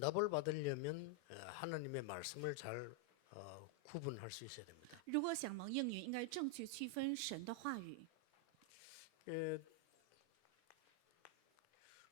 응답을 받으려면 하나님의 말씀을 잘 구분할 수 있어야 됩니다. 如果想蒙应允，应该正确区分神的话语。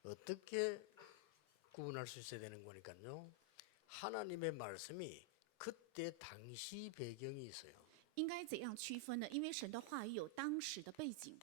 어떻게 구분할 수 있어야 되는 거니까요. 하나님의 말씀이 그때 당시 배경이 있어요. 应该怎样区分呢？因为神的话语有当时的背景，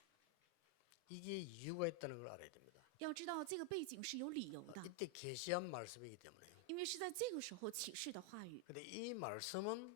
이게 이유가 있다는 걸 알아야 됩니다. 要知道这个背景是有理由的， 이때 계시한 말씀이기 때문에요. 因为是在这个时候启示的话语。 근데 이 말씀은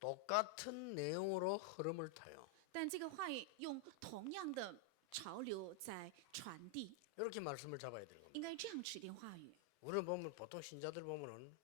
똑같은 내용으로 흐름을 타요. 但这个话语用同样的潮流在传递， 이렇게 말씀을 잡아야 되는 겁니다. 应该这样指定话语。 우리는 보면 보통 신자들 보면은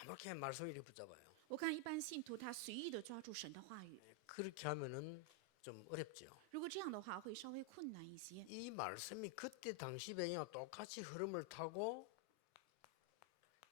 아무렇게 말씀을 이렇게 붙잡아요. 我看一般信徒他随意的抓住神的话语， 그렇게 하면은 좀 어렵죠. 如果这样的话会稍微困难一些。 이 말씀이 그때 당시 배경과 똑같이 흐름을 타고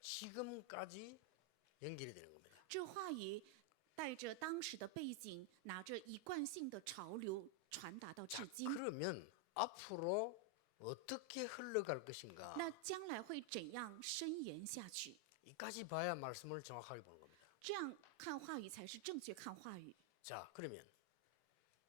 지금까지 연결이 되는 겁니다. 这话语带着当时的背景，拿着一贯性的潮流传达到至 자, 今。 그러면 앞으로 어떻게 흘러갈 것인가? 那将来会怎样伸延下去？ 이까지 봐야 말씀을 정확하게 보는 겁니다. 这样看话语才是正确看话语。 자, 그러면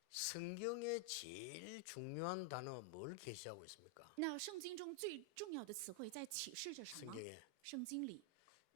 성경의 제일 중요한 단어 뭘 계시하고 있습니까? 那圣经中最重要的词汇在启示着什么？ 성경에 圣经里，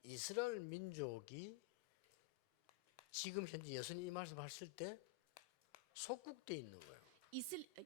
이스라엘 민족이 지금 현재 예수님 이 말씀하실 때 속국돼 있는 거예요.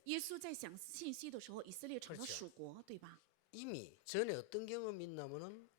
耶稣在讲信息的时候，以色列成了 그렇죠 属国，对吧？ 이미 전에 어떤 경험이 있냐면은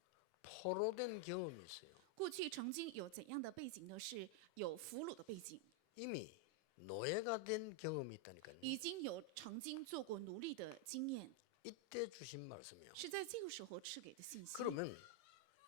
포로된 경험이 있어요. 过去曾经有怎样的背景呢？是有俘虏的背景， 이미 노예가 된 경험이 있다니까요. 已经有曾经做过奴隶的经验， 이때 주신 말씀이요. 是在这个时候赐给的信息。 그러면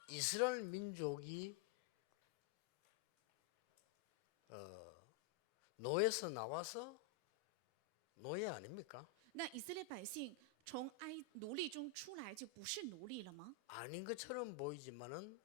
이스라엘 민족이 노예에서 나와서 노예 아닙니까? 那以色列百姓从奴隶中出来，就不是奴隶了吗？ 아닌 것처럼 보이지만은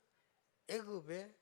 애굽에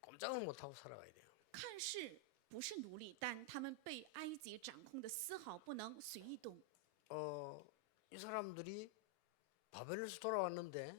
꼼짝을 못하고 살아가야 돼요. 看似不是奴隶，但他们被埃及掌控的丝毫不能随意动。 이 사람들이 바벨론에서 돌아왔는데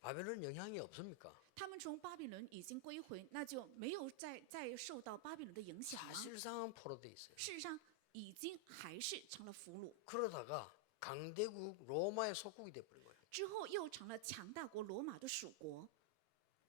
바벨론 영향이 없습니까? 他们从巴比伦已经归回，那就没有再受到巴比伦的影响吗？ 사실상은 포로돼 있어요. 事实上，已经还是成了俘虏， 그러다가 강대국 로마의 속국이 돼버린 거예요. 之后又成了强大国罗马的属国。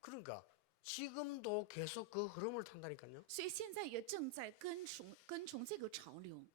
그러니까 지금도 계속 그 흐름을 탄다니까요. 所以现在也正在跟从这个潮流。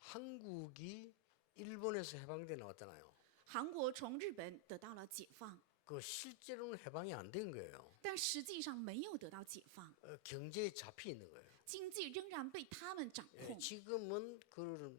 한국이 일본에서 해방돼 나왔잖아요. 韩国从日本得到了解放， 그 실제로는 해방이 안 된 거예요. 但实际上没有得到解放， 경제에 잡혀 있는 거예요. 经济仍然被他们掌 예, 控。 지금은 그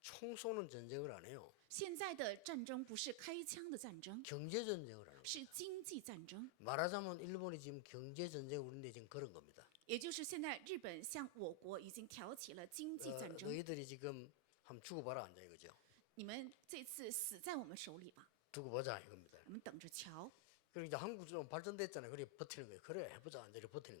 총 쏘는 전쟁을 안 해요. 现在的战争不是开枪的战争， 경제 전쟁을 하는 거예요. 是经济战争。 말하자면 일본이 지금 경제 전쟁 우리인데 지금 그런 겁니다. 也就是现在日本向我国已经挑起了经济战争， 너희들이 지금 한번 두고 봐라 앉아 이거죠. 你们这次死在我们手里吧， 두고 보자 이겁니다. 我们等着瞧。 그리고 이제 한국 좀 발전됐잖아요. 그래 버티는 거예요. 그래 해보자 앉아 이렇게 버티는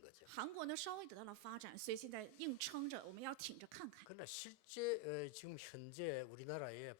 거죠. 韩国呢稍微得到了发展，所以现在硬撑着，我们要挺着看看。 그러나 실제 지금 현재 우리나라의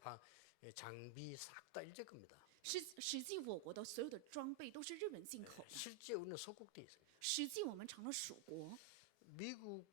장비 싹 다 일제 겁니다. 实际我国的所有的装备都是日本进口的， 실제 우리는 속국돼 있습니다. 实际我们成了属国。 미국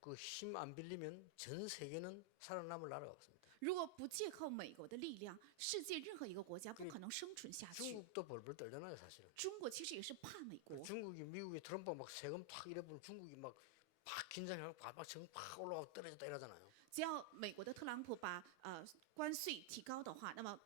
그 힘 안 빌리면 전 세계는 살아남을 나라가 없습니다. 如果不借靠美国的力量，世界任何一个国家不可能生存下去。 중국도 벌벌 떨잖아요, 사실은. 中国其实也是怕美国， 중국이 미국이 트럼프 막 세금 탁 이래보면 중국이 막 긴장하고 팍 올라가고 떨어졌다 이러잖아요. 只要美国的特朗普把关税提高的话，那么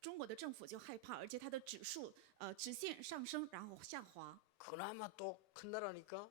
中国的政府就害怕，而且它的指数直线上升，然后下滑。 그나마 또 큰 나라니까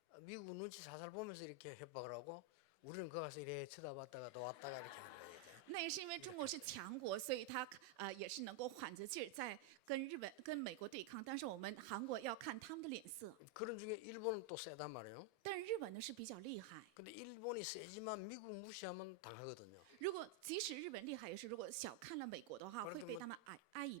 미국 눈치 살살 보면서 이렇게 협박을 하고 우리는 거기 가서 이래 쳐다봤다가 또 왔다가 이렇게 하는 거예요. 那也是因为中国是强国，所以它也是能够缓着劲儿在跟美国对抗。但是我们韩国要看他们的脸色， 그런 중에 일본은 또 세단 말이에요. 但是日本呢是比较厉害。 근데 일본이 세지만 미국 무시하면 당하거든요. 如果即使日本厉害，也是如果小看了美国的话， 그런데 会被他们挨一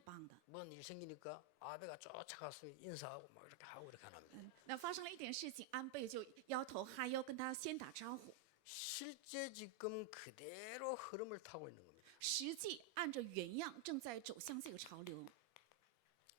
棒的。 뭔 일 생기니까 아베가 쫓아가서 인사하고 막 이렇게 하고 이렇게 안 합니다. 那发生了一点事情，安倍就摇头哈腰跟他先打招呼， 실제 지금 그대로 흐름을 타고 있는 겁니다. 实际按着原样正在走向这个潮流。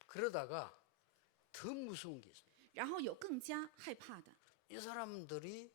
그러다가 더 무서운 게 있습니다. 然后有更加害怕的， 이 사람들이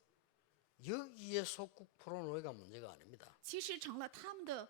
여기에 속국 포로노예가 문제가 아닙니다. 其实成了他们的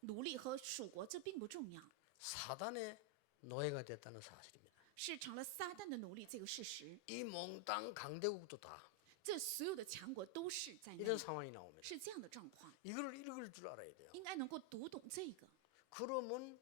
奴隶和属国，这并不重要， 사단의 노예가 됐다는 사실입니다. 是成了撒旦的奴隶这个事实。 이 몽땅 강대국도 다 这所有的强国都是在那 이런 里， 상황이 나옵니다. 是这样的状况， 이걸 읽을 줄 알아야 돼요. 应该能够读懂这个。 그러면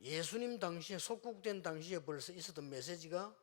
예수님 당시에 속국된 당시에 벌써 있었던 메시지가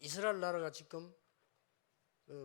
이스라엘 나라가 지금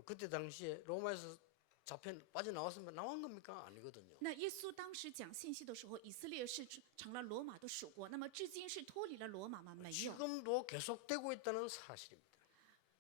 그때 당시에 로마에서 잡혀 빠져나왔으면 나온 겁니까? 아니거든요. 那耶稣当时讲信息的时候，以色列是成了罗马的属国，那么至今是脱离了罗马吗？没有， 지금도 계속되고 있다는 사실입니다.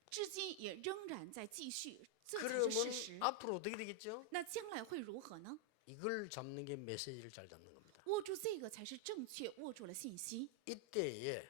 至今也仍然在继续，这才是事 그러면 实。 앞으로 어떻게 되겠죠? 那将来会如何呢？ 이걸 잡는 게 메시지를 잘 잡는 겁니다. 握住这个才是正确握住了信息。 이때에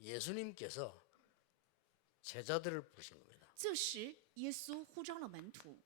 예수님께서 제자들을 부르신 겁니다. 这时，耶稣呼召了门徒。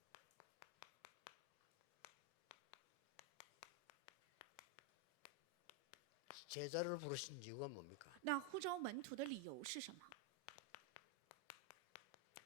제자를 부르신 이유가 뭡니까? 那呼召门徒的理由是什么？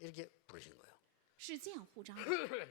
이렇게 부르신 거예요. 是这样呼召的。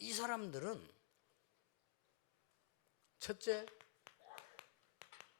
이 사람들은 첫째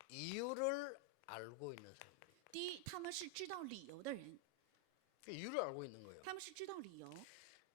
이유를 알고 있는 사람들이에요. 第一，他们是知道理由的人， 이유를 알고 있는 거예요. 他们是知道理由。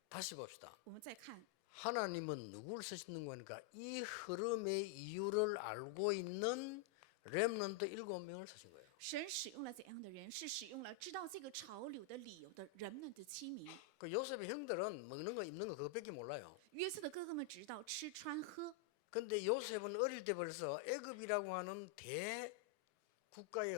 다시 봅시다. 我们再看， 하나님은 누구를 쓰시는 거니까 이 흐름의 이유를 알고 있는 렘넌트 7명을 쓰신 거예요. 神使用了怎样的人？是使用了知道这个潮流的理由的人们的7名。 그 요셉의 형들은 먹는 거 입는 거 그것밖에 몰라요. 约瑟的哥哥们知道吃穿喝， 근데 요셉은 어릴 때 벌써 애굽이라고 하는 대국가의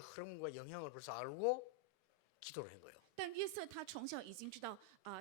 흐름과 영향을 벌써 알고 기도를 한 거예요. 但约瑟他从小已经知道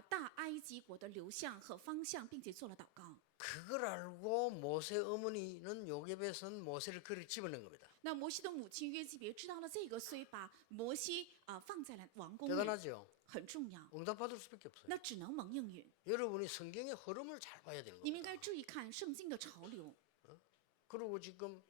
大埃及国的流向和方向，并且做了祷告。 그걸 알고 모세 어머니는 요셉에선 모세를 그리 집어넣은 겁니다. 那摩西的母亲约基别知道了这个，所以把摩西放在了王宫里， 대단하죠. 很重要。 응답받을 수밖에 없어요. 那只能蒙应允。 여러분이 성경의 흐름을 잘 봐야 되는 你们应该 겁니다. 注意看圣经的潮流。 그리고 지금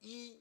이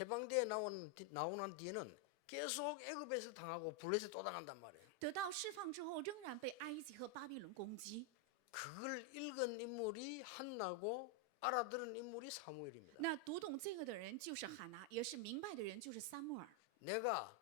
해방대에 나오는 뒤에는 계속 애굽에서 당하고 블레셋 또 당한단 말이에요. 得到释放之后，仍然被埃及和巴比伦攻击。 그걸 읽은 인물이 한나고 알아들은 인물이 사무엘입니다. 那读懂这个的人就是哈拿，也是明白的人就是撒母耳。 내가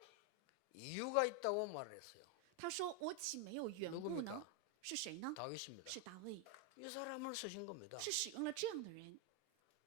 이유가 있다고 말을 했어요. 他说：“我岂没有缘故 누굽니까 呢？”是谁呢？ 다윗입니다. 是大卫， 이 사람을 쓰신 겁니다. 是使用了这样的人。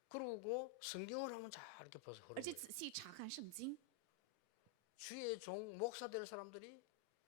그리고 성경을 한번 잘 이렇게 보세요. 而且仔细查看圣经， 주의 종 목사 될 사람들이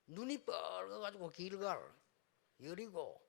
눈이 뻘거가지고 길갈, 여리고,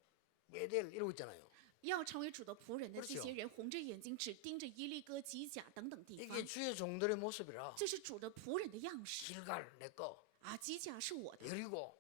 베델 이러고 있잖아요. 要成为主的仆人的 그렇죠 这些人，红着眼睛只盯着耶利哥、吉甲等等地方 이게 ， 주의 종들의 모습이라. 这是主的仆人的样式 길갈 내 거, 啊！吉甲是我的， 여리고,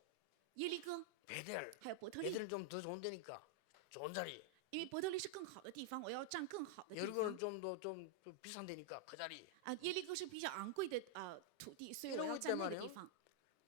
耶利哥 베델. 还有伯特利， 베델은 좀 더 좋은 데니까 좋은 자리. 因为伯特利是更好的地方，我要占更好的地 여리고는 方 좀 비싼 데니까 그 자리. 啊！耶利哥是比较昂贵的土地，所以我 이러고 要 있단 占那个 말이에요 地方。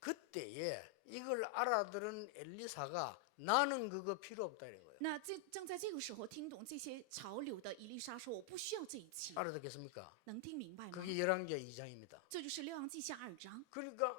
그때에 이걸 알아들은 엘리사가 나는 그거 필요 없다 이런 거예요. 那正在这个时候听懂这些潮流的以利沙说：“我不需要这一切， 알아듣겠습니까? 能听明白吗 그게 열왕기하 2장입니다. ？”这就是列王记下2章。 그러니까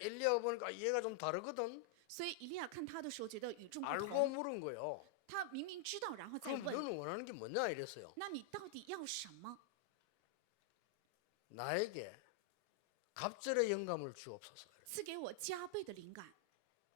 엘리야가 보니까 얘가 좀 다르거든. 所以以利亚看他的时候觉得与众不 알고 同， 물은 거예요. 他明明知道，然后再 그럼 问 너는 원하는 게 뭐냐 이랬어요. ：“那你到底要什么？ 나에게 갑절의 영감을 주옵소서. 赐给我加倍的灵感。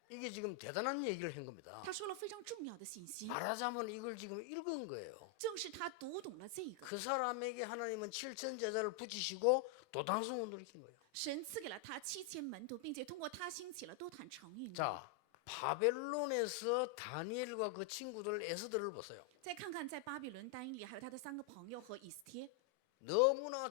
이게 지금 대단한 얘기를 한 겁니다. 他说了非常重要的信息， 말하자면 이걸 지금 읽은 거예요. 正是他读懂了这个， 그 사람에게 하나님은 7천 제자를 붙이시고 도당성 운동을 일으킨 거예요. 神赐给了他7000门徒，并且通过他兴起了多坦城运动。 자, 바벨론에서 다니엘과 그 친구들 에스더를 보세요. 再看看在巴比伦丹尼里，还有他的3个朋友和以斯帖， 너무나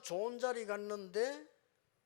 좋은 자리 갔는데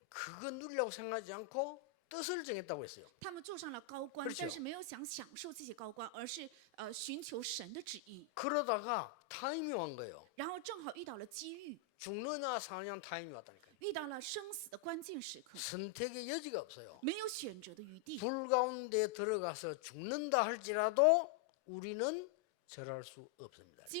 그거 누리려고 생각하지 않고 뜻을 정했다고 했어요. 他们坐上了高官， 그렇죠 但是没有想享受这些高官，而是寻求神的旨意。 그러다가 타임이 온 거예요. 然后正好遇到了机遇， 죽느냐 사느냐 타임이 왔다니까요. 遇到了生死的关键时刻， 선택의 여지가 없어요. 没有选择的余地。 불 가운데 들어가서 죽는다 할지라도 우리는 절할 수 없습니다. 即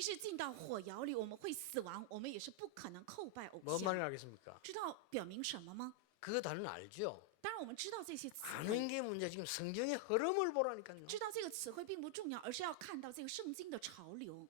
使进到火窑里，我们会死亡，我们也是不可能叩拜偶 뭔 像。 말인지 알겠습니까? 知道表明什么吗？ 그 단어는 알죠. 当然我们知道这些词汇， 아는 게 문제. 지금 성경의 흐름을 보라니까요. 知道这个词汇并不重要，而是要看到这个圣经的潮流。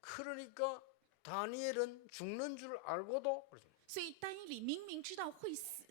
그러니까 다니엘은 죽는 줄 알고도 그러죠. 所以单一里明明知道会死，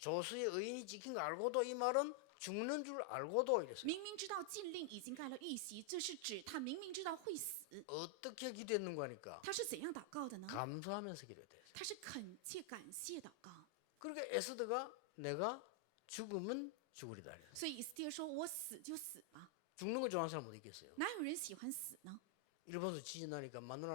조수의 의인이 지킨 거 알고도 이 말은 죽는 줄 알고도 이랬어요. 明明知道禁令已经盖了玉玺，这是指他明明知道会死， 어떻게 기도했는가 하니까 他是怎样祷告的呢？ 감사하면서 기도했대요. 他是恳切感谢祷告。 그러니까 에스더가 내가 죽으면 죽으리다. 그랬어요. 所以以斯帖说：“我死就死吧， 죽는 거 좋아하는 사람 못 있겠어요. 哪有人喜欢死呢？ 일본에서 지진 나니까 마누라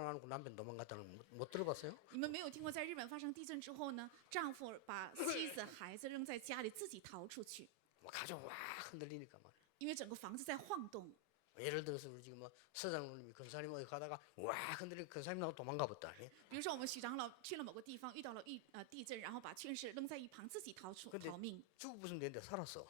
안 하고 남편 도망갔다는 거 못 들어봤어요? 你们没有听过，在日本发生地震之后呢，丈夫把妻子、孩子扔在家里，自己逃出去， 뭐 가족 와 흔들리니까 말이에요. 因为整个房子在晃动。 예를 들어서 우리 지금 뭐 서장님이 근사님 어디 가다가 와 흔들리니까 근사님 나고 도망가 봤다. 比如说，我们许长老去了某个地方，遇到了地震，然后把劝世扔在一旁，自己逃命。 죽고 부수면 되는데 살았어.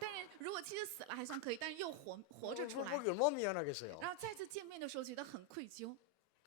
但是如果妻子死了还算可以，但是又活着出 그걸 来， 보기 얼마나 미안하겠어요. 然后再次见面的时候觉得很愧疚。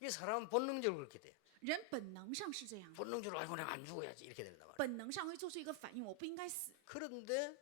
이게 사람은 본능적으로 그렇게 돼. 人本能上是这样的， 본능적으로 아이고 내가 안 죽어야지 이렇게 된단 말이에요. 本能上会做出一个反应，我不应该死。 그런데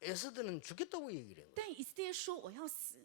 에스더는 죽겠다고 얘기를 해요. 但以斯帖说我要死。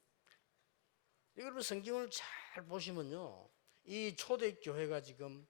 여러분 성경을 잘 보시면요. 이 초대 교회가 지금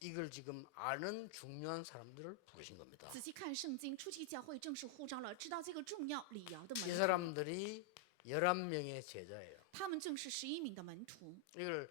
이걸 지금 아는 중요한 사람들을 부르신 겁니다. 仔细看圣经，初期教会正是呼召了知道这个重要礼谣的 이 门徒， 사람들이 11명의 제자예요. 他们正是11名的门徒。 이걸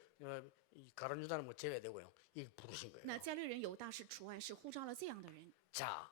가룟 유다는 뭐 제외되고요. 이 부르신 거예요. 那加略人犹大是除外，是呼召了这样的人。 자,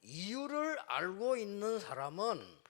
이유를 알고 있는 사람은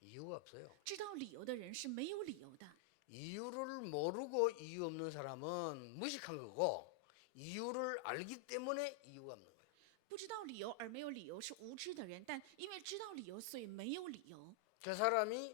이유가 없어요. 知道理由的人是没有理由的。 이유를 모르고 이유 없는 사람은 무식한 거고 이유를 알기 때문에 이유가 없는 거예요. 不知道理由而没有理由是无知的人，但因为知道理由，所以没有理由。 그 사람이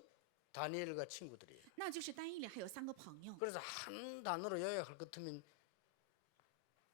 다니엘과 친구들이에요. 那就是单一里还有3个朋友。 그래서 한 단어로 요약할 것 같으면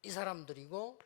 이 사람들이고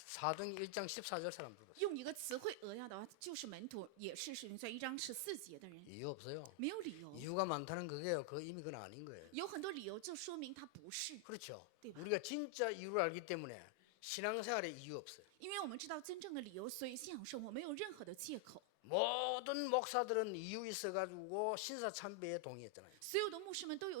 사도행 1장 14절 사람들. 用一个词汇扼要的话，就是门徒，也是使徒行传1章14节的人， 이유 없어요. 没有理由。 이유가 많다는 그게요. 그 이미 그건 아닌 거예요. 有很多理由，就说明他不是， 그렇죠. 네, 우리가 진짜 이유를 알기 때문에 신앙생활에 이유 없어요. 因为我们知道真正的理由，所以信仰生活没有任何的借口。 모든 목사들은 이유 있어가지고 신사참배에 동의했잖아요. 所有的牧师们都有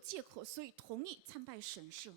借口，所以同意参拜神社。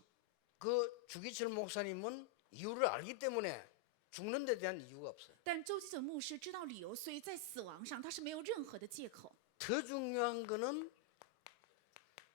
그 주기철 목사님은 이유를 알기 때문에 죽는 데 대한 이유가 없어요. 但周基者牧师知道理由，所以在死亡上他是没有任何的借口。 더 중요한 거는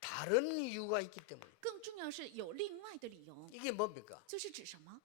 다른 이유가 있기 때문에. 更重要是有另外的理由， 이게 뭡니까? 这是指什么？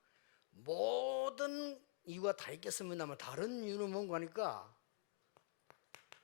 모든 이유가 다 있겠습니다만 다른 이유는 뭔가 하니까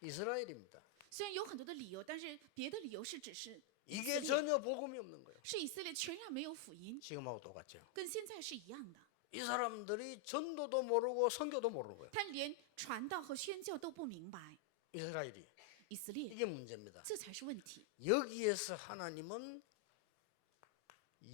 이스라엘입니다. 虽然有很多的理由，但是别的理由是只是 이게 전혀 복음이 없는 거예요. 是以色列全然没有福音， 지금하고 똑같죠. 跟现在是一样的。 이 사람들이 전도도 모르고 선교도 모르는 거예요. 他连传道和宣教都不明白， 이스라엘이. 以色列 이게 문제입니다. 这才是问题。 여기에서 하나님은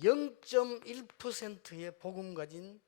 0.1%의 복음 가진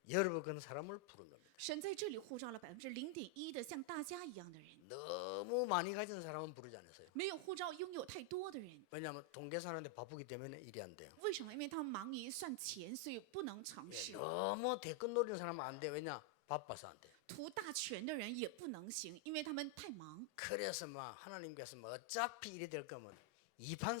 여러분 그런 사람을 부른 겁니다. 神在这里呼召了0.1%的像大家一样的人， 너무 많이 가진 사람은 부르지 않았어요. 没有呼召拥有太多的人。 왜냐하면 통계산하는데 바쁘기 때문에 일이 안 돼요. 为什么？因为他们忙于算钱，所以不能尝 예, 试。 너무 대권 노리는 사람은 안 돼. 왜냐? 바빠서 안 돼. 图大权的人也不能行，因为他们太忙。 그래서 막 하나님께서 뭐 어차피 이래 될 거면 2판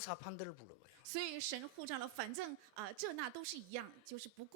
4판들을 부른 거예요. 所以神呼召了，反正这那都是一样，就是不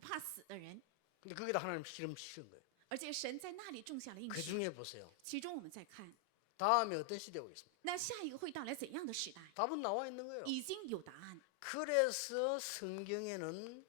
怕死的人。 근데 거기다 하나님 실험 실은 거예요. 而且神在那里种下了应 그 许。 중에 보세요. 其中我们再看， 다음에 어떤 시대가 오겠습니까? 那下一个会到来怎样的时代？ 답은 나와 있는 거예요. 已经有答案。 그래서 성경에는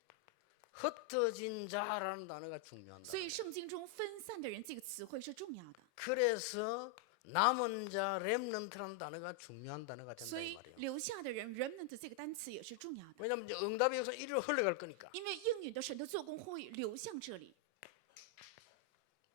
흩어진 자라는 단어가 중요하다. 所以圣经中分散的人这个词汇是重要的。 그래서 남은 자 렘넌트라는 단어가 중요한 단어가 된다 所 이 以 말이에요. 留下的人 remnant 这个单词也是重要的， 왜냐하면 이제 응답의 역사 이리로 흘러갈 거니까. 因为应允的神的做工会流向这里。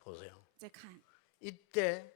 보세요. 再看 이때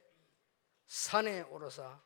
산에 오르사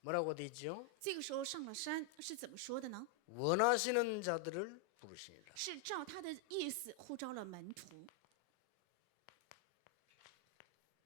뭐라고 돼 있죠? 这个时候上了山是怎么说的呢？ 원하시는 자들을 부르시니라. 是照他的意思呼召了门徒，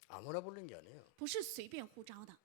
아무나 부르는 게 아니에요. 不是随便呼召的。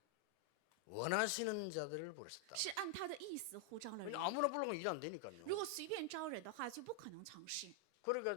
원하시는 자들을 부르셨다. 是按他的意思呼召了人。 아무나 부르면 일 안 되니까요. 如果随便招人的话，就不可能成事。 그러니까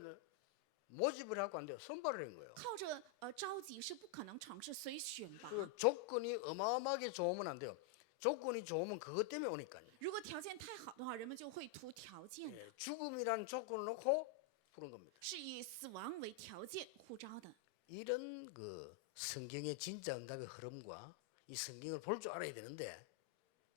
모집을 하고 안 돼요. 선발을 한 거예요. 靠着召集是不可能成事，所以选拔。 그 조건이 어마어마하게 좋으면 안 돼요. 조건이 좋으면 그것 때문에 오니까요. 如果条件太好的话，人们就会图条件的， 예, 죽음이란 조건을 놓고 부른 겁니다. 是以死亡为条件呼召的。 이런 그 성경의 진짜 응답의 흐름과 이 성경을 볼 줄 알아야 되는데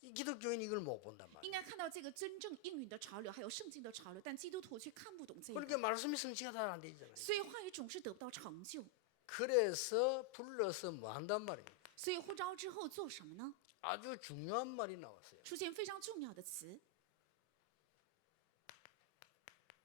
이 기독교인 이걸 못 본단 应 말이에요. 该看到这个真正应允的潮流，还有圣经的潮流，但基督徒却看不懂这个， 그러니까 말씀이 성취가 잘 안 되잖아요. 所以话语总是得不到成就。 그래서 불러서 뭐 한단 말이에요. 所以呼召之后做什么呢？ 아주 중요한 말이 나왔어요. 出现非常重要的词，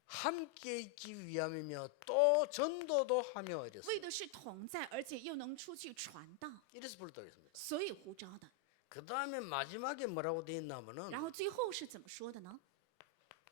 함께 있기 위함이며 또 전도도 하며 이랬어요. 为的是同在，而且又能出去传道， 이래서 불렀다고 했습니다. 所以呼召的。 그 다음에 마지막에 뭐라고 돼 있냐면은 然后最后是怎么说的呢？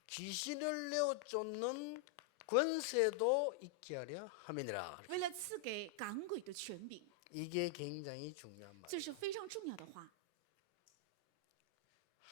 귀신을 내어 쫓는 권세도 있게 하려 함이니라. 为了赐给赶鬼的权柄， 이게 굉장히 중요한 말. 这是非常重要的话。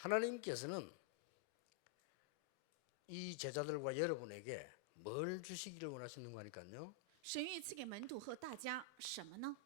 하나님께서는 이 제자들과 여러분에게 뭘 주시기를 원하시는 거니까요. 神愿赐给门徒和大家什么呢？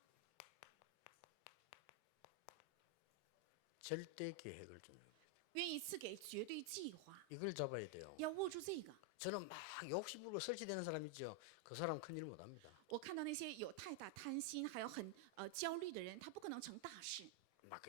절대 계획을 줍니다. 愿意赐给绝对计划， 이걸 잡아야 돼요. 要握住这个。 저는 막 욕심으로 설치되는 사람 있죠. 그 사람 큰일 못합니다. 我看到那些有太大贪心，还有很焦虑的人，他不可能成大事。 막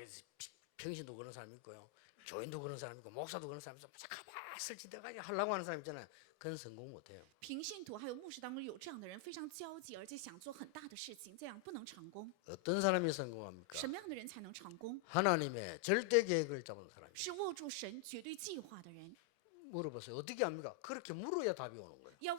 평신도 그런 사람 있고요. 교인도 그런 사람 있고 목사도 그런 사람 있고 가만 설치돼가지고 하려고 하는 사람 있잖아요. 그건 성공 못해요. 平信徒还有牧师当中有这样的人，非常焦急，而且想做很大的事情，这样不能成功。 어떤 사람이 성공합니까? 什么样的人才能成功？ 하나님의 절대 계획을 잡은 사람이. 是握住神绝对计划的人。 물어보세요. 어떻게 합니까? 그렇게 물어야 답이 오는 거예요. 要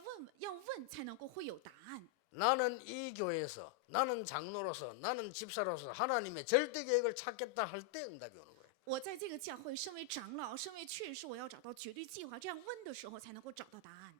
问才能够会有答案。 나는 이 교회에서 나는 장로로서 나는 집사로서 하나님의 절대 계획을 찾겠다 할 때 응답이 오는 거예요. 我在这个教会，身为长老，身为劝士，我要找到绝对计划。这样问的时候，才能够找到答案。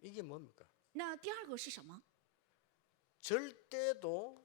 이게 뭡니까? 那第二个是什么？ 절대도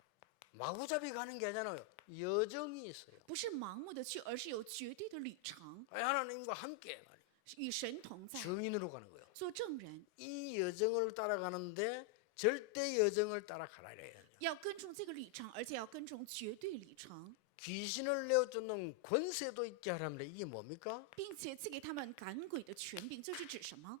마구잡이 가는 게 아니잖아요. 여정이 있어요. 不是盲目的去，而是有绝对的旅程， 하나님과 함께 말이에요. 与神同在， 증인으로 가는 거예요. 做证人。 이 여정을 따라가는데 절대 여정을 따라가라 이래요. 要跟踪这个旅程，而且要跟踪绝对旅程， 귀신을 내어쫓는 권세도 있게 하랍니다. 이게 뭡니까? 并且赐给他们赶鬼的权柄。这是指什么？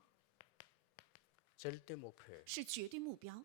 절대 목표예요. 是绝对目标。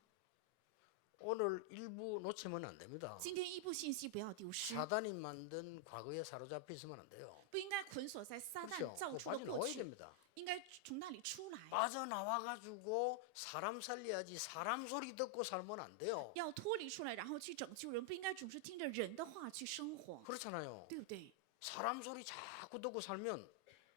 오늘 일부 놓치면 안 됩니다. 今天一部信息不要丢失， 사단이 만든 과거에 사로잡혀 있으면 안 돼요. 不应该捆锁在撒旦 그렇죠? 造 그거 出的过 빠져나와야 去， 됩니다. 应该从那里出来， 빠져나와가지고 사람 살려야지 사람 소리 듣고 살면 안 돼요. 要脱离出来，然后去拯救人，不应该总是听着人的话去生活， 그렇잖아요. 对不对？ 사람 소리 자꾸 듣고 살면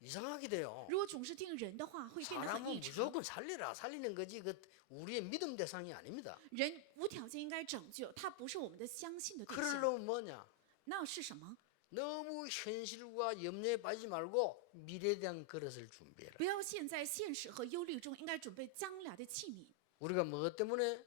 이상하게 돼요. 如果总是听人的话，会变得很 사람은 异常。 무조건 살리라. 살리는 거지 그 우리의 믿음 대상이 아닙니다. 人无条件应该拯救，他不是我们的相信的对象。 그러려면 뭐냐? 那是什么？ 너무 현실과 염려에 빠지지 말고 미래에 대한 그릇을 준비해라. 不要陷在现实和忧虑中，应该准备将来的器皿。 우리가 뭐 때문에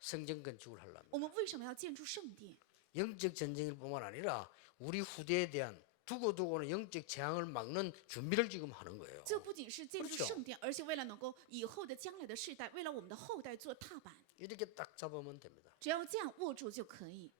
성전 건축을 하려면 我们为什么要建筑圣殿？ 영적 전쟁일 뿐만 아니라 우리 후대에 대한 두고두고는 영적 재앙을 막는 준비를 지금 하는 거예요. 这不仅是建筑 그렇죠 圣殿，而且为了能够以后的将来的世代，为了我们的后代做踏板。 이렇게 딱 잡으면 됩니다. 只要这样握住就可以。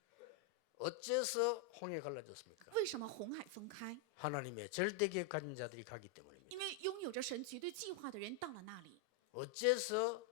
어째서 홍해 갈라졌습니까? 为什么红海分开？ 하나님의 절대 계획 가진 자들이 가기 때문입니다. 因为拥有着神绝对计划的人到了那里。 어째서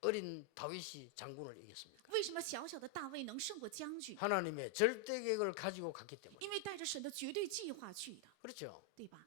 어린 다윗이 장군을 이겼습니까? 为什么小小的大卫能胜过将军？ 하나님의 절대 계획을 가지고 갔기 때문에. 因为带着神的绝对计划去的， 그렇죠. 对吧？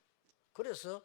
그래서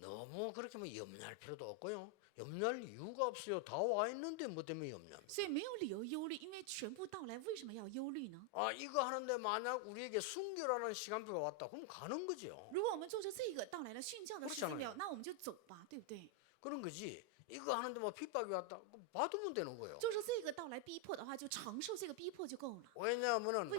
너무 그렇게 뭐 염려할 필요도 없고요. 염려할 이유가 없어요. 다 와 있는데 뭐 때문에 염려합니까? 所以没有理由忧虑，因为全部到来，为什么要忧虑呢？ 아 이거 하는데 만약 우리에게 순교라는 시간표가 왔다. 그럼 가는 거죠. 如果我们做着这个到来了训教的时间 그렇잖아요 表，那我们就走吧，对不对？ 그런 거지. 이거 하는데 뭐 핍박이 왔다. 그럼 받으면 되는 거예요. 做着这个到来逼迫的话，就承受这个逼迫就够了。 왜냐하면 왜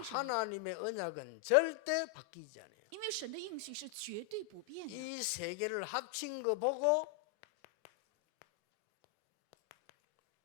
하나님의 언약은 절대 바뀌지 않아요. 因为神的应许是绝对不变的。 이 세 개를 합친 거 보고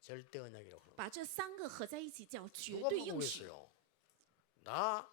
절대 언약이라고 합니다. 把这三个合在一起叫绝 누가 对 보고 应许。 있어요? 나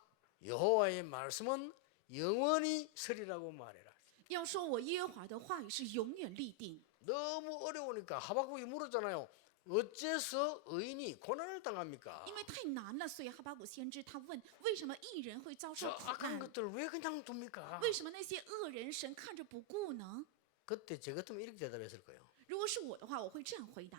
여호와의 말씀은 영원히 서리라고 말해라. 要说我耶和华的话语是永远立定。 너무 어려우니까 하박국이 물었잖아요. 어째서 의인이 고난을 당합니까? 因为太难了，所以哈巴谷先知他问：为什么义人会遭 저 受苦 악한 难？ 것들 왜 그냥 둡니까? 为什么那些恶人神看着不顾呢？ 그때 저 같으면 이렇게 대답했을 거예요. 如果是我的话，我会这样回答：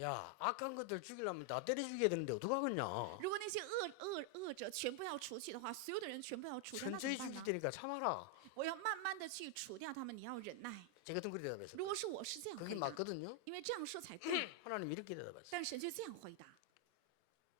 야, 악한 것들 죽이려면 다 때려 죽여야 되는데 어떡하겠냐? 如果那些恶者全部要除去的话，所有的人全部要除掉，那怎 천천히 么办 죽일 呢？ 테니까 참아라. 我要慢慢的去除掉他们，你要忍耐。 저 같으면 그렇게 대답했을 如 거예요. 果是我是这样 그게 回答， 맞거든요. 因为这样说才对。 하나님 이렇게 대답했어요. 但神就这样回答：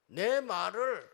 내 말을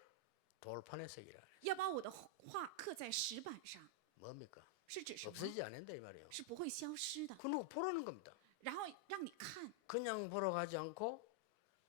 돌판에 새기라. 要把我的话刻在石板上， 뭡니까? 是指什么？ 없어지지 않는다 이 말이에요. 是不会消失的。 그거 보라는 겁니다. 然后让你看， 그냥 보러 가지 않고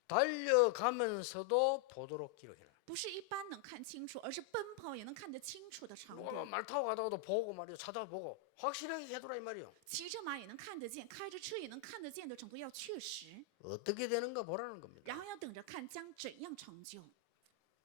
달려가면서도 보도록 기록해라. 不是一般能看清楚，而是奔跑也能看得清楚的长 누가 度。 말 타고 가다가도 보고 말이요. 찾아보고 확실하게 해둬라 이 말이요. 骑着马也能看得见，开着车也能看得见的程度要确实， 어떻게 되는가 보라는 겁니다. 然后要等着看将怎样成就。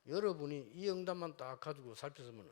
여러분이 이 응답만 딱 가지고 살펴보면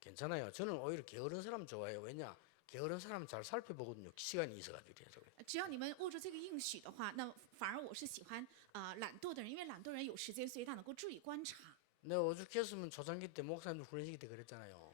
괜찮아요. 저는 오히려 게으른 사람 좋아해요. 왜냐? 게으른 사람 잘 살펴보거든요. 시간이 있어가지고. 그래서. 只要你们握住这个应许的话，那反而我是喜欢懒惰的人，因为懒惰人有时间，所以他能够注意观察。 내가 오죽했으면 초창기 때 목사님들 훈련시킬 때 그랬잖아요.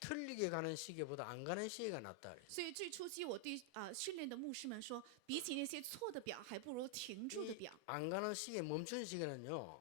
틀리게 가는 시계보다 안 가는 시계가 낫다. 그랬어요. 所以最初期我对训练的牧师们说，比起那些错的表，还不如停住的 이 表。 안 가는 시계 멈춘 시계는요.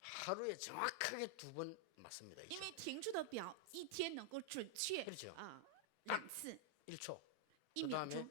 하루에 정확하게 2번 맞습니다. 因为停住的表一天能够准确 그렇죠 2次， 1초. 1秒 그다음에 钟，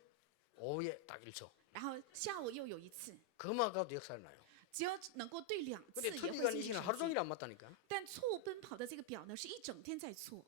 오후에 딱 1초. 然后下午又有1次， 그만 가도 역사를 나요. 只要能够对2 근데 次也 틀리게 会 가는 进 시계는 行 하루 神迹 종일 안 맞다니까. 但错误奔跑的这个表呢，是一整天在错。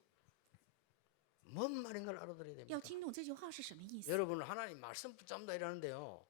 뭔 말인 걸 알아들어야 要 됩니다. 听懂这句话是什么意思。 여러분은 하나님 말씀 붙잡는다 이러는데요.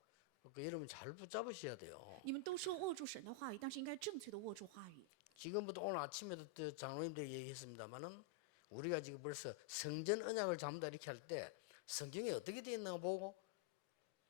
그 여러분 잘 붙잡으셔야 돼요. 你们都说握住神的话语，但是应该正确的握住话语。 지금부터 오늘 아침에도 또 장로님들이 얘기했습니다만은 우리가 지금 벌써 성전 언약을 잡는다 이렇게 할 때 성경에 어떻게 되어 있는가 보고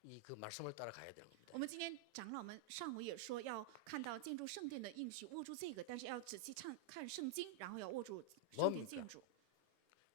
이 그 말씀을 따라가야 되는 겁니다. 我们今天长老们上午也说要看到建筑圣殿的应许，握住这个，但是要仔细看圣经，然后要握住圣殿建筑。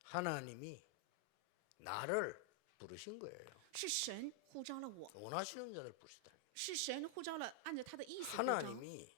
하나님이 나를 부르신 거예요. 是神呼召了我， 원하시는 자들 부르시다. 是神呼召了，按照他的意思呼召。 하나님이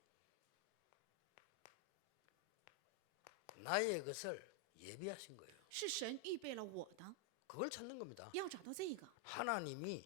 나의 것을 예비하신 거예요. 是神预备了我的， 그걸 찾는 겁니다. 要找到这个， 하나님이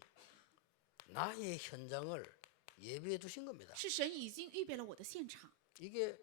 나의 현장을 예비해 두신 겁니다. 是神已经预备了我的现场， 이게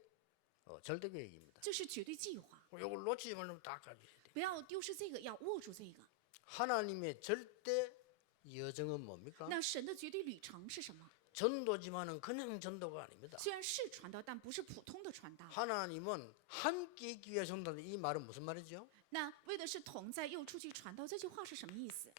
절대 계획입니다. 这是绝对计划。 이걸 놓치지 말면 다 가져야 돼요. 不要丢失这个，要握住这个。 하나님의 절대 여정은 뭡니까? 那神的绝对旅程是什么？ 전도지만은 그냥 전도가 아닙니다. 虽然是传道，但不是普通的传道。 하나님은 함께 있기 위해 전도다. 이 말은 무슨 말이죠? 那为的是同在，又出去传道，这句话是什么意思？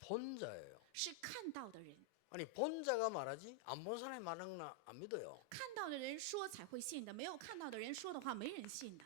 본자예요. 是看到的人， 아니 본자가 말하지 안 본 사람이 말하는 건 안 믿어요. 看到的人说才会信的，没有看到的人说的话，没人信的。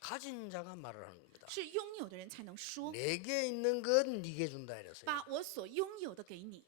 가진 자가 말을 하는 겁니다. 是拥有的人才能说， 내게 있는 건 네게 준다 이랬어요. 把我所拥有的给你。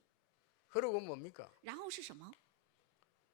그리고 뭡니까? 然后是什么？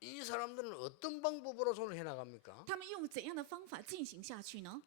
이 사람들은 어떤 방법으로 손을 해나갑니까? 他们用怎样的方法进行下去呢？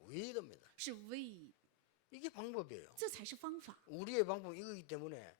위드입니다. 是为， 이게 방법이에요. 这才是方法。 우리의 방법은 이거기 때문에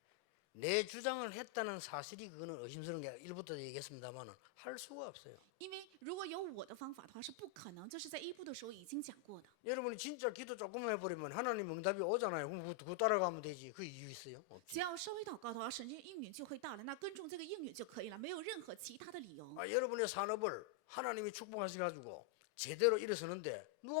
내 주장을 했다는 사실이 그거는 의심스러운 게 1부터 얘기했습니다만 할 수가 없어요. 因为如果有我的方法的话，是不可能。这是在一部的时候已经讲过的。 여러분이 진짜 기도 조금만 해버리면 하나님 응답이 오잖아요. 그럼 그거 따라가면 되지. 그 이유 있어요? 없지. 只要稍微祷告的话，神这应允就会到了。那跟从这个应允就可以了，没有任何其他的理由。 여러분의 산업을 하나님이 축복하셔가지고 제대로 일어서는데 누가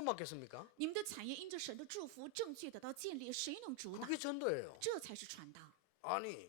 맡겠습니까? 你们的产业因着神的祝福正确得到建立，谁能主导？ 그게 전도예요. 这才是传道。 아니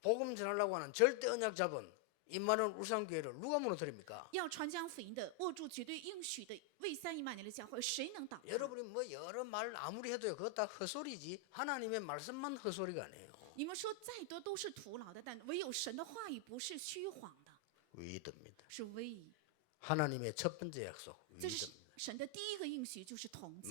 복음 전하려고 하는 절대 언약 잡은 임마누엘 울산교회를 누가 무너뜨립니까? 要传讲福音的，握住绝对应许的为三一万年的教会，谁能倒塌？ 여러분이 뭐 여러 말 아무리 해도요 그거 다 헛소리지 하나님의 말씀만 헛소리가 아니에요. 你们说再多都是徒劳的，但唯有神的话语不是虚谎的， 위드입니다. 是唯。 하나님의 첫 번째 약속 这是 위드입니다. 神的第一个应许，就是同在。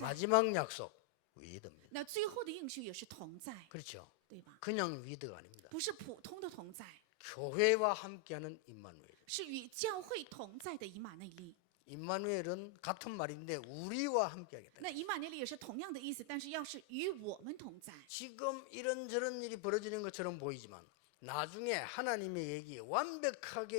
마지막 약속 위드입니다. 那最后的应许也是同在， 그렇죠. 对吧？ 그냥 위드가 아닙니다. 不是普通的同在， 교회와 함께하는 임마누엘. 是与教会同在的以马内利。 임마누엘은 같은 말인데 우리와 함께하겠다. 那以马内利也是同样的意思，但是要是与我们同在。 지금 이런저런 일이 벌어지는 것처럼 보이지만 나중에 하나님의 얘기 완벽하게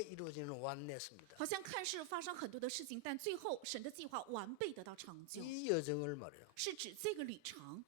이루어지는 완내습니다. 好像看似发生很多的事情，但最后神的计划完备得到成就， 이 여정을 말해요. 是指这个旅程。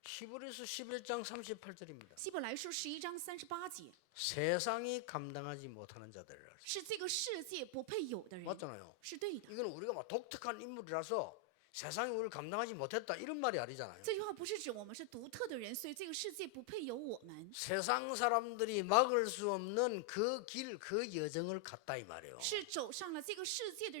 히브리서 11장 38절입니다. 希伯来书11章38节， 세상이 감당하지 못하는 자들이라. 是这个世界不配有的人， 맞잖아요. 是对的。 이건 우리가 막 독특한 인물이라서 세상이 우리를 감당하지 못했다 이런 말이 아니잖아요. 这句话不是指我们是独特的人，所以这个世界不配有我们， 세상 사람들이 막을 수 없는 그 길, 그 여정을 갔다 이 말이에요. 是走上了这个世界的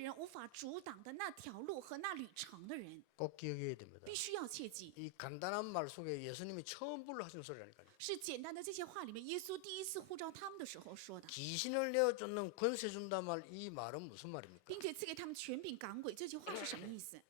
人无法阻挡的那条路和那旅程的人， 꼭 기억해야 됩니다. 必须要切记。 이 간단한 말 속에 예수님이 처음 불러 하신 소리라니까요. 是简单的这些话里面，耶稣第一次呼召他们的时候说的， 귀신을 내어 쫓는 권세 준다 말, 이 말은 무슨 말입니까? 并且赐给他们权柄赶鬼。这句话是什么意思？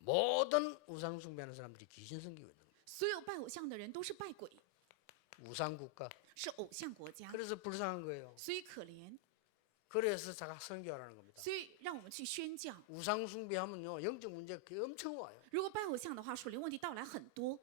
모든 우상 숭배하는 사람들이 귀신 섬기고 있는 거예요. 所有拜偶像的人都是拜鬼， 우상 국가. 是偶像国家， 그래서 불쌍한 거예요. 所以可怜， 그래서 자가 선교하라는 겁니다. 所以让我们去宣教。 우상 숭배하면요 영적 문제가 엄청 와요. 如果拜偶像的话，属灵问题到来很多。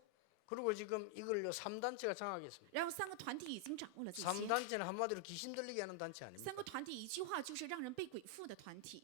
그리고 지금 이걸요 3단체가 장악했습니다. 然后3个团体已经掌握了这些， 3단체는 한마디로 귀신 들리게 하는 단체 3 아닙니까? 个团体一句话就是让人被鬼附的团体。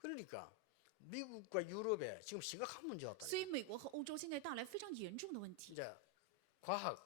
그러니까 미국과 유럽에 지금 심각한 문제가 왔다. 所以美国和欧洲现在到来非常严重的问题。 이제 과학,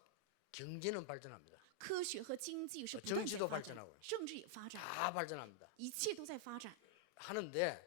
경제는 발전합니다. 科学和经济是不断 정치도 在发展 발전하고요 ，政治也发展， 다 발전합니다. 一切都在发展。 하는데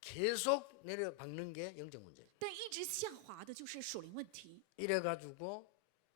계속 내려박는 게 영적 문제예요. 但一直下滑的就是属灵问题， 이래가지고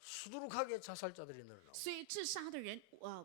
수두룩하게 자살자들이 늘어나고 所以自杀的人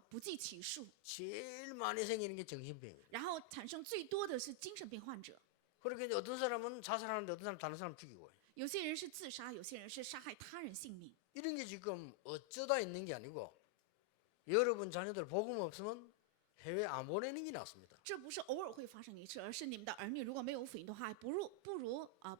不计其数， 제일 많이 생기는 게 정신병이에요. 然后产生最多的是精神病患者。 그렇게 이제 어떤 사람은 자살하는데 어떤 사람 다른 사람 죽이고 有些人是自杀，有些人是杀害他人性命。 이런 게 지금 어쩌다 있는 게 아니고 여러분 자녀들 복음 없으면 해외 안 보내는 게 낫습니다. 这不是偶尔会发生一次，而是你们的儿女如果没有福音的话，不如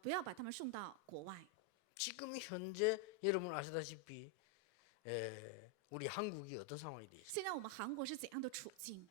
不要把他们送到国外。 지금 현재 여러분 아시다시피 우리 한국이 어떤 상황이 돼 있어요? 现在我们韩国是怎样的处境？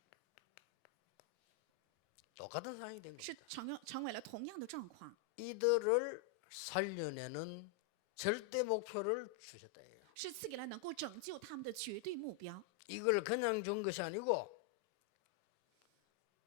똑같은 상황이 된 是 겁니다. 成为了同样的状况， 이들을 살려내는 절대 목표를 주셨다 이거예요. 是赐给了能够拯救他们的绝对目标， 이걸 그냥 준 것이 아니고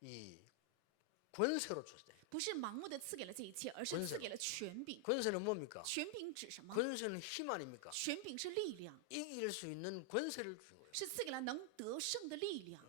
이 권세로 주셨다. 不是盲目的赐给了这一切，而是赐给了权柄。 권세는 뭡니까? 权柄指什么？ 권세는 힘 아닙니까? 权柄是力量， 이길 수 있는 권세를 준 거예요. 是赐给了能得胜的力量。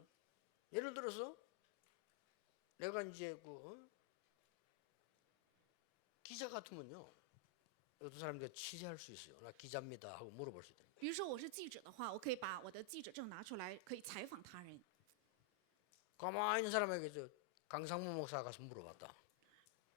예를 들어서 내가 이제 기자 같으면요 어떤 사람들 취재할 수 있어요. 나 기자입니다 하고 물어볼 수 있다. 比如说我是记者的话，我可以把我的记者证拿出来，可以采访他人。 가만히 있는 사람에게 저 강상무 목사 가서 물어봤다.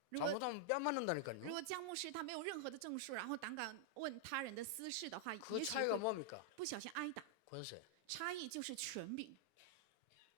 如果 잘못하면 뺨 如 맞는다니까요. 果姜牧师他没有任何的证书，然后胆敢问他人的私事的话， 그 也许 차이가 会 뭡니까? 不小心挨打。 권세. 差异就是权柄。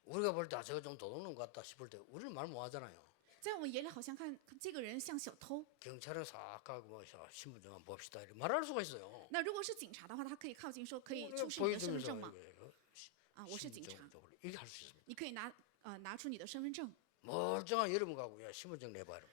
우리가 볼 때 저거 좀 도둑놈 같다 싶을 때 우리는 말 못하잖아요. 在我们眼里，好像看这个人像小偷。 경찰은 싹 가고 뭐 신분 좀 한번 봅시다 이렇게 말할 수가 있어요. 那如果是警察的话，他可以靠近说：“可以 우리가 出示你的身份 보여주면서 证吗？ 이게 啊，我是警察， 신분증 이렇게 할 수 있습니다. 你可以拿出你的身份证。 멀쩡한 여러분 가고 야 신분증 내봐 이러면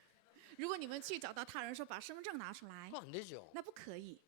如果你们去找到他人说把身份证拿出来， 그거 안 되죠. 那不可以，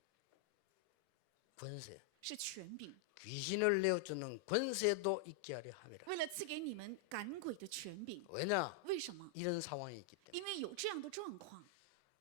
권세. 是权柄， 귀신을 내어주는 권세도 있게 하려 함이라. 为了赐给你们赶鬼的权柄。 왜냐? 为什么？ 이런 상황이 있기 때문에. 因为有这样的状况。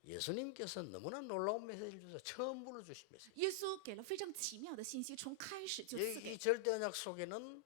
예수님께서 너무나 놀라운 메시지를 주셔서 처음 불러주신 메시지. 耶稣给了非常奇妙的信息，从开始就赐 이 给。 절대 언약 속에는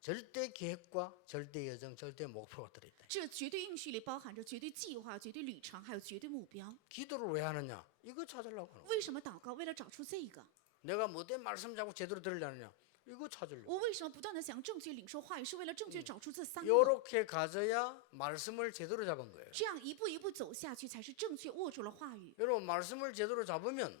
절대 계획과 절대 여정, 절대 목표가 들어있다. 这绝对应许里包含着绝对计划、绝对旅程，还有绝对目标。 기도를 왜 하느냐? 이거 찾으려고 하는 거야. 为什么祷告？为了找出这个。 내가 뭐된 말씀 자꾸 제대로 들으려느냐? 이거 찾으려고. 我为什么不断的想正确领受话语？是为了正确找出这3个。 이렇게 가져야 말씀을 제대로 잡은 거예요. 这样一步一步走下去，才是正确握住了话语。 여러분 말씀을 제대로 잡으면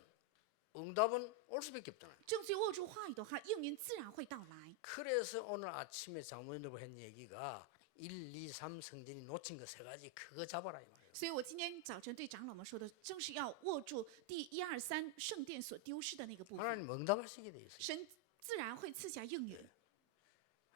응답은 올 수밖에 없잖아요. 正确握住话语的话，应允自然会到来。 그래서 오늘 아침에 장모님들과 한 얘기가 1, 2, 3 성전이 놓친 거 3가지 그거 잡아라 이 말이에요. 所以我今天早晨对长老们说的，正是要握住第1、2、3圣殿所丢失的那个部分， 하나님 응답하시게 돼 있어요. 神自然会赐下应允。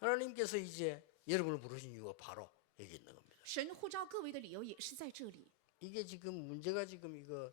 하나님께서 이제 여러분을 부르신 이유가 바로 여기 있는 겁니다. 神呼召各位的理由也是在这里。 이게 지금 문제가 지금 이거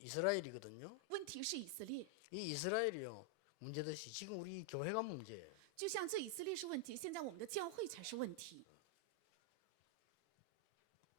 이스라엘이거든요. 问题是以色列， 이 이스라엘이요 문제듯이 지금 우리 교회가 문제예요. 就像这以色列是问题，现在我们的教会才是问题。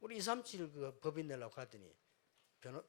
우리 237 그 법인 내려고 했더니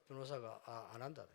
변호사가 안 한다.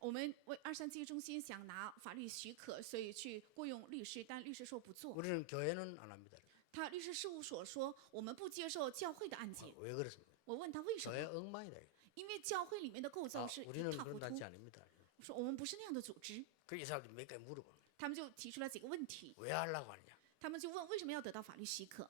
我们为237中心想拿法律许可，所以去雇佣律师，但律师说不做。 우리는 교회는 안 합니다. 他律师事务所说我们不接受教会的案件。 왜 그렇습니까? 我问他为什 교회 么？ 엉망이다. 因为教会里面的构造是 우리는 一塌 그런 糊涂。 단체 아닙니다. 我说我们不是那样的组织。 그이 사람들이 몇 가지 물어보는 거예요. 他们就提出了几个问题， 왜 하려고 하느냐? 他们就问为什么要得到法律许可，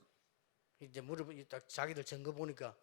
이제 물어보니 딱 자기들 증거 보니까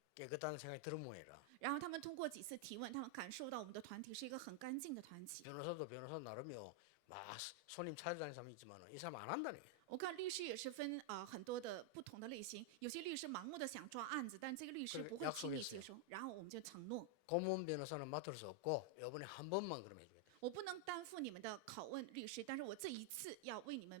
깨끗한 생각이 들은 모양이라. 然后他们通过几次提问，他们感受到我们的团体是一个很干净的团体。 변호사 나름이요. 막 손님 찾아다니는 사람이 있지만 이 사람 안 한다는 거예요. 我看律师也是分很多的不同的类型，有些律师盲目的想抓案子，但这个律师 그래 不会轻易 약속했어요 接受。然后我们就承诺， 고문 변호사는 맡을 수 없고 이번에 한 번만 그럼 해줘야 돼. 我不能担负你们的拷问律师，但是我这一次要为你们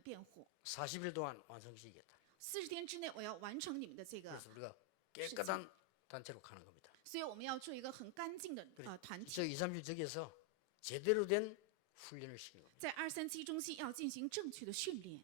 辩护。 40일 동안 완성시키겠다. 40天之内我要完成你们的这个， 그래서 우리가 깨끗한 단체로 가는 겁니다. 所以我们要做一个很干净的团体。 저 237 저기에서 제대로 된 훈련을 시키는 겁니다. 在237中心要进行正确的训练。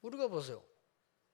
우리가 보세요.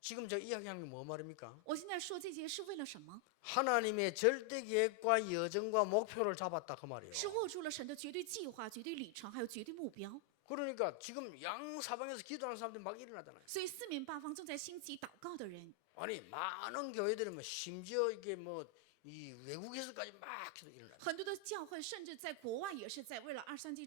지금 저 이야기하는 게 뭐 말입니까? 我现在说这些是为了什么？ 하나님의 절대 계획과 여정과 목표를 잡았다 그 말이에요. 是握住了神的绝对计划、绝对里程，还有绝对目标。 그러니까 지금 양사방에서 기도하는 사람들이 막 일어나잖아요. 所以四面八方正在兴起祷告的人， 아니 많은 교회들이 뭐 심지어 이게 뭐 이 외국에서까지 막 기도 일어나요. 很多的教会甚至在国外也是在为了237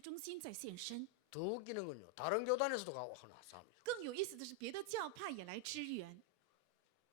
中心在献身。 더 웃기는 건요. 다른 교단에서도 가고 하는 사람이죠. 更有意思的是，别的教派也来支援。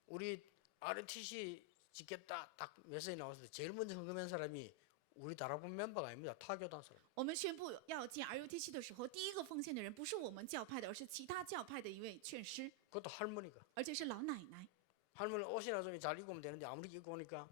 우리 RTC 짓겠다 딱 메시지 나왔을 때 제일 먼저 헌금한 사람이 우리 다락방 멤버가 아닙니다. 타 교단 사람. 我们宣布要建 RUTC 的时候，第一个奉献的人不是我们教派的，而是其他教派的一位劝师， 그것도 할머니가. 而且是老奶奶。 할머니 옷이나 좀 잘 입고 오면 되는데 아무리 입고 오니까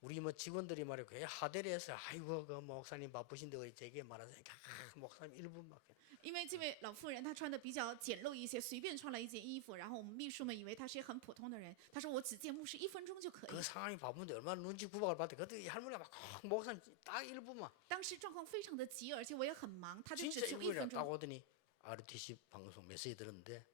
우리 뭐 직원들이 말이야 그 하대리 해서 아이고 그 목사님 바쁘신데 우리 제게 말하자니까 목사님 1분밖에. 因为这位老妇人她穿的比较简陋一些，随便穿了一件衣服，然后我们秘书们以为她是很普通的人。她说我只见牧师1分钟就可以 그 。 상황이 바쁜데 얼마나 눈치 구박을 받대. 그때 이 할머니가 막 목사님 딱 1분만 当时状况非常的急，而且我也很忙，她就 진짜 只求1 1분이라 分 딱 钟。 오더니 RTC 방송 메시지 들었는데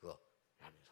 그거 하면서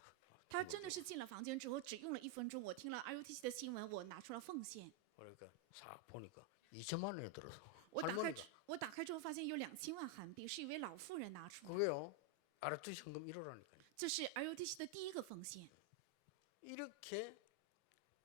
她真的是进了房间之后只用了1分钟，我听了 RUTC 的新闻，我拿出了奉献。 그러니까 싹 보니까 2천만 원이 들어서 我打开 할머니가 之后发现有2000万韩币，是一位老妇人拿出的。 그게요 RTC 현금 1호라니까요. 这是 RUTC 的第一个奉献。 이렇게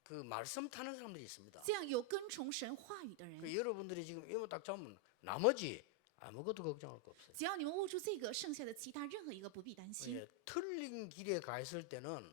그 말씀 타는 사람들이 있습니다. 这样有跟从神话语的人， 그 여러분들이 지금 이거 딱 잡으면 나머지 아무것도 걱정할 거 없어요. 只要你们握住这个，剩下的其他任何一个不必担心。 예, 틀린 길에 가 있을 때는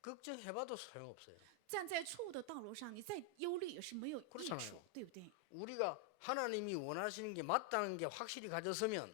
걱정해봐도 소용없어요. 站在错误的道路上，你再忧虑也是没有益 그렇잖아요 处，对不对？ 우리가 하나님이 원하시는 게 맞다는 게 확실히 가졌으면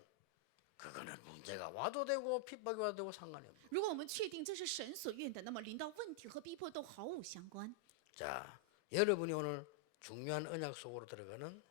그거는 문제가 와도 되고 핍박이 와도 되고 상관이 없어요. 如果我们确定这是神所愿的，那么临到问题和逼迫都毫无相关。 자, 여러분이 오늘 중요한 언약 속으로 들어가는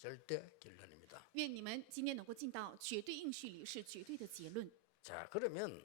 절대 결론입니다. 愿你们今天能够进到绝对应许里，是绝对的结论。 자, 그러면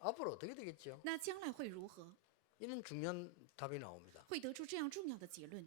앞으로 어떻게 되겠죠? 那将来会如何？ 이런 중요한 답이 나옵니다. 会得出这样重要的结论。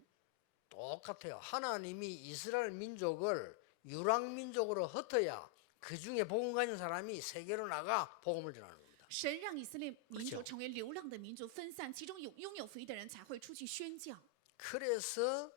똑같아요. 하나님이 이스라엘 민족을 유랑 민족으로 흩어야 그 중에 복음 가진 사람이 세계로 나가 복음을 전하는 겁니다. 神让以色列民族 그렇죠 成为流浪的民族，分散，其中拥有福音的人才会出去宣教。 그래서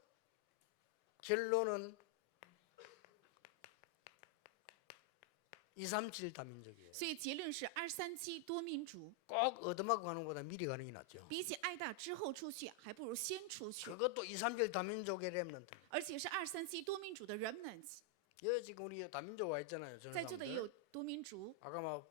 결론은 237 다민족이에요. 所以结论是237多民族， 꼭 얻어맞고 가는 것보다 미리 가는 게 낫죠. 比起挨打之后出去，还不如先出去。 그것도 237 다민족의 렘넌트. 而且是237多民族的 remnants， 여기 지금 우리 다민족 와 있잖아요. 저런 在座的也 사람들. 有多民族， 아까 막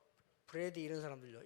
프레디 이런 사람들요.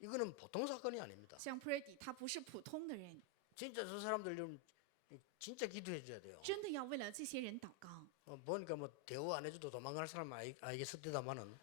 이거는 보통 사건이 아닙니다. 像 Prady，他不是普通的人， 진짜 저 사람들 좀 진짜 기도해 줘야 돼요. 真的要为了这些人祷告。 보니까 뭐 대우 안 해줘도 도망갈 사람 알겠습니다만은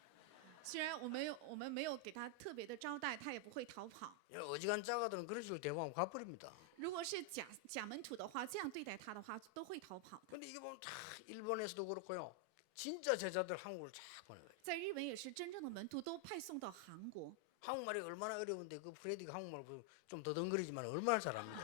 虽然我们没有给他特别的招待，他也不会逃跑。 어지간 짜가들은 그런 식으로 대우하면 가버립니다. 如果是假门徒的话，这样对待他的话，都会逃跑的。 근데 이게 보면 다 일본에서도 그렇고요. 진짜 제자들 한국을 쫙 보내요. 在日本也是真正的门徒都派送到韩国。 한국말이 얼마나 어려운데 그 프레디가 한국말 좀 더듬거리지만 얼마나 잘합니다.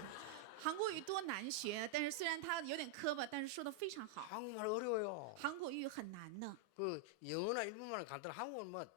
韩国语多难学，但是虽然他有点磕巴，但是说的非常好。 한국말 어려워요. 韩国语很难的， 그 영어나 일본말은 간단한 한국은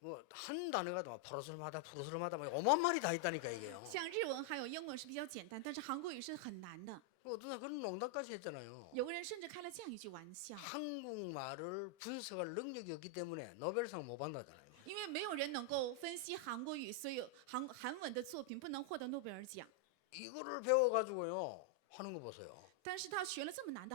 뭐한 단어가 막 포로스름하다 푸르스름하다 막 오만 말이 다 있다니까 이게요. 像日文还有英文是比较简单，但是韩国语是很难的。 그 어떤 사람 그런 농담까지 했잖아요. 有个人甚至开了这样一句玩笑， 한국말을 분석할 능력이 없기 때문에 노벨상 못 받는다잖아요. 因为没有人能够分析韩国语，所以韩文的作品不能获得诺贝尔奖。 이거를 배워가지고요 하는 거 보세요. 但是他学了这么难的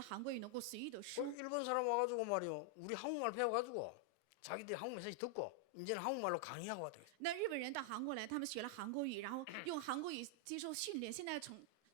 韩国语，能够随意的说。 일본 사람 와가지고 말이요 우리 한국말 배워가지고 자기들이 한국 메시지 듣고 이제는 한국말로 강의하고 왔다. 那日本人到韩国来，他们学了韩国语，然后用韩国语接受训练，现在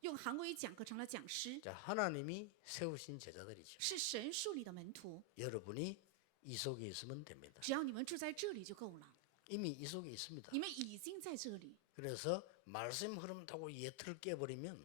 用韩国语讲课成了讲师， 자, 하나님이 세우신 제자들이죠. 是神树立的门徒。 여러분이 이 속에 있으면 됩니다. 只要你们住在这里就够了， 이미 이 속에 있습니다. 你们已经在这里。 그래서 말씀 흐름 타고 예틀을 깨버리면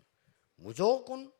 무조건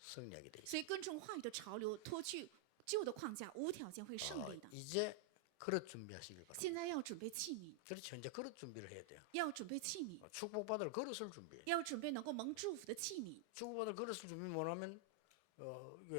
승리하게 돼 있어요. 所以跟从话语的潮流，脱去旧的框架，无条件会胜利的。 이제 그릇 준비하시길 바랍니다. 现在要准备器皿， 그렇죠. 이제 그릇 준비를 해야 돼요. 要准备器皿， 축복받을 그릇을 준비해. 要准备能够蒙祝福的器皿。 축복받을 그릇을 준비 못하면 이게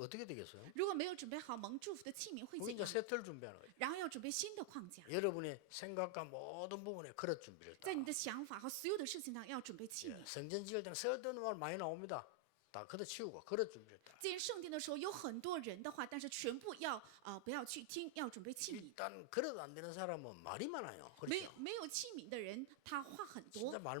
어떻게 되겠어요? 如果没有准备好蒙祝福的器皿，会 우리 怎 이제 样？ 세트를 준비하는 거예요. 然后要准备新的框架， 여러분의 생각과 모든 부분에 그릇 준비를 在 다. 你的想法和所有的事情上要准备器皿。 성전 지을 때는 쓸데없는 말 많이 나옵니다. 다 그릇 치우고 그릇 준비를 다. 建圣殿的时候有很多人的话，但是全部要不要去听，要准备器皿。 일단 그릇 안 되는 사람은 말이 많아요. 没 그렇죠? 没有器皿的人，他话很 진짜 多， 말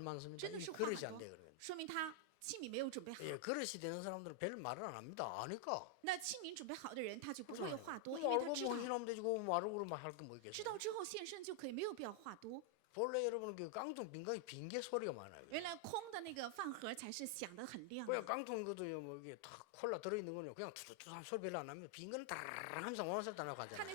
많습니다. 真的 이 是话 그릇이 很 안 多 돼 그러면. ，说明他器皿没有准备好。 예, 그릇이 되는 사람들은 별 말을 안 합니다. 아니까. 那器皿准备好的人，他就不会话多，因 뭐 为他 알고 知道 헌신하면 되지. 그 말을 그러면 할 게 뭐 知 있겠어요? 道之后献身就可以，没有必要话多。 본래 여러분 그 깡통 빈강이 빈개 소리가 많아요. 原来空的那个饭盒才是响得很亮 그냥 的。 깡통 그도요 뭐 이게 탁 콜라 들어있는 거요 그냥 투투투한 소리 별로 안 납니다. 빈 거는 다라랑 하면서 원한살 다 나고 看那 하잖아요.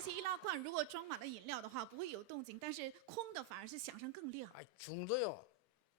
些易拉罐，如果装满了饮料的话，不会有动静，但是空的反而是响声更亮。 아, 중도요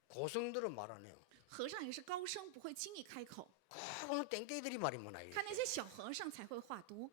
고성들은 말 안 해요. 和尚也是高声，不会轻易开口。 꼭 보면 땡땡이들이 말이 많아요. 看那些小和尚才会话多。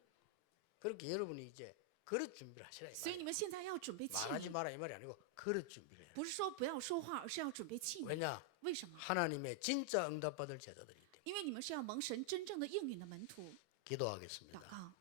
그렇게 여러분이 이제 그릇 준비를 하시라 이 所以 말이에요. 你们现在要准备器 말하지 皿， 마라 이 말이 아니고 그릇 준비를 해요. 不是说不要说话，而是要准备器皿。 왜냐? 为什么？ 하나님의 진짜 응답받을 제자들이기 때문에. 因为你们是要蒙神真正的应允的门徒。 기도하겠습니다. 祷告，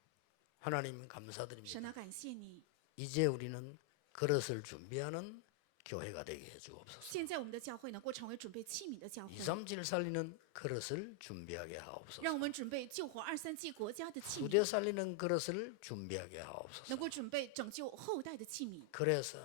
하나님 神 감사드립니다. 啊，感谢你！ 이제 우리는 그릇을 준비하는 교회가 되게 해주옵소서. 现在我们的教会能够成为准备器皿的教会， 237 살리는 그릇을 준비하게 하옵소서. 让我们准备救活237国家的器皿， 후대 살리는 그릇을 준비하게 하옵소서. 能够准备拯救后代的器皿。 그래서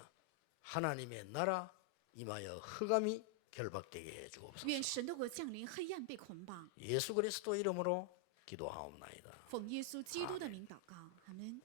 하나님의 나라 임하여 흑암이 결박되게 해주옵소서. 愿神的国降临，黑暗被捆绑。 예수 그리스도 이름으로 기도하옵나이다. 奉耶稣基督的名祷告，阿门。